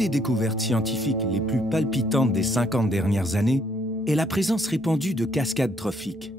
des découvertes scientifiques les plus palpitantes des 50 dernières années est la présence répandue de cascades trophiques.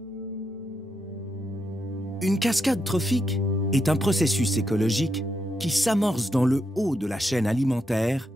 Une cascade trophique est un processus écologique qui s'amorce dans le haut de la chaîne alimentaire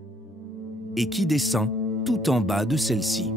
et qui descend tout en bas de celle-ci.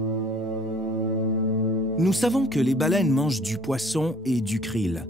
Nous savons que les baleines mangent du poisson et du krill.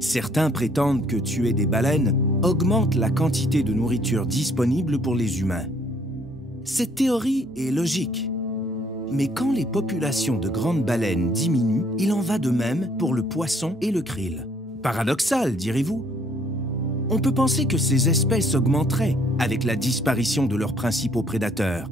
Certains prétendent que tuer des baleines augmente la quantité de nourriture disponible pour les humains. Cette théorie est logique. Mais quand les populations de grandes baleines diminuent, il en va de même pour le poisson et le krill. Paradoxal, direz-vous? On peut penser que ces espèces augmenteraient avec la disparition de leurs principaux prédateurs.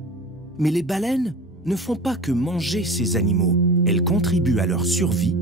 Mais les baleines ne font pas que manger ces animaux. Elles contribuent à leur survie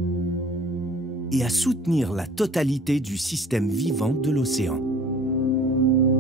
et à soutenir la totalité du système vivant de l'océan.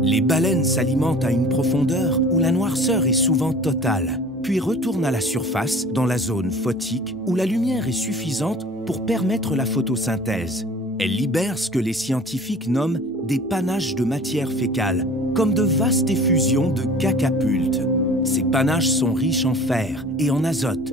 Les baleines s'alimentent à une profondeur où la noirceur est souvent totale, puis retournent à la surface dans la zone photique où la lumière est suffisante pour permettre la photosynthèse. Elles libèrent ce que les scientifiques nomment des panaches de matière fécale, comme de vastes effusions de cacapultes. Ces panaches sont riches en fer et en azote,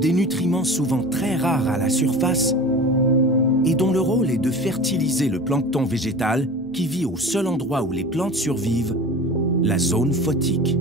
des nutriments souvent très rares à la surface et dont le rôle est de fertiliser le plancton végétal qui vit au seul endroit où les plantes survivent, la zone photique.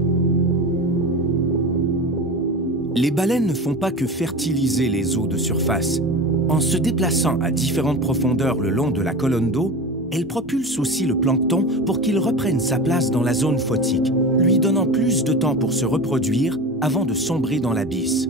Les baleines ne font pas que fertiliser les eaux de surface. En se déplaçant à différentes profondeurs le long de la colonne d'eau, elles propulsent aussi le plancton pour qu'il reprenne sa place dans la zone photique, lui donnant plus de temps pour se reproduire avant de sombrer dans l'abysse.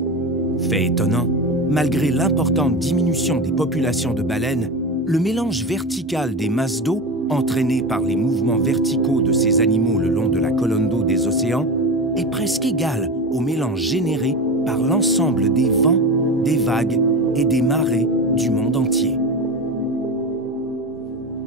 Fait étonnant, malgré l'importante diminution des populations de baleines, le mélange vertical des masses d'eau, entraîné par les mouvements verticaux de ces animaux le long de la colonne d'eau des océans, est presque égal au mélange généré par l'ensemble des vents, des vagues et des marées du monde entier.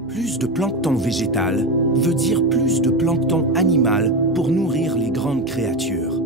Plus de plancton végétal veut dire plus de plancton animal pour nourrir les grandes créatures.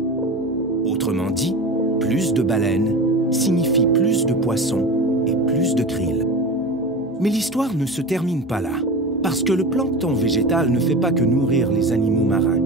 Autrement dit, plus de baleines signifie plus de poissons et plus de krill. Mais l'histoire ne se termine pas là, parce que le plancton végétal ne fait pas que nourrir les animaux marins.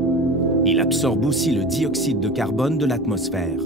Il absorbe aussi le dioxyde de carbone de l'atmosphère.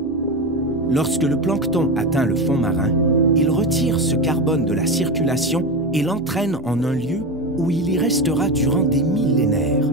Lorsque le plancton atteint le fond marin, il retire ce carbone de la circulation et l'entraîne en un lieu où il y restera durant des millénaires.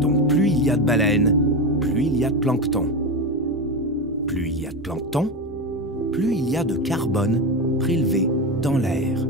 Donc plus il y a de baleines, plus il y a de plancton. Plus il y a de plancton, plus il y a de carbone prélevé dans l'air.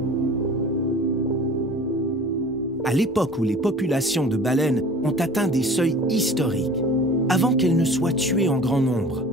À l'époque où les populations de baleines ont atteint des seuils historiques, avant qu'elles ne soient tuées en grand nombre,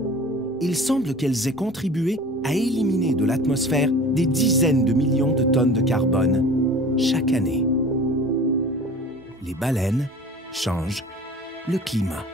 il semble qu'elles aient contribué à éliminer de l'atmosphère des dizaines de millions de tonnes de carbone chaque année. Les baleines changent le climat.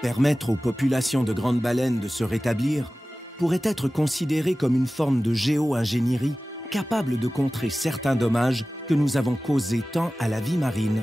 Permettre aux populations de grandes baleines de se rétablir pourrait être considéré comme une forme de géo-ingénierie capable de contrer certains dommages que nous avons causés tant à la vie marine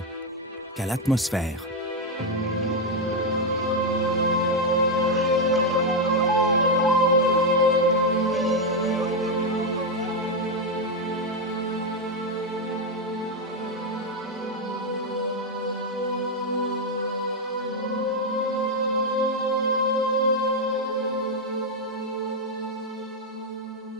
qu'à l'atmosphère.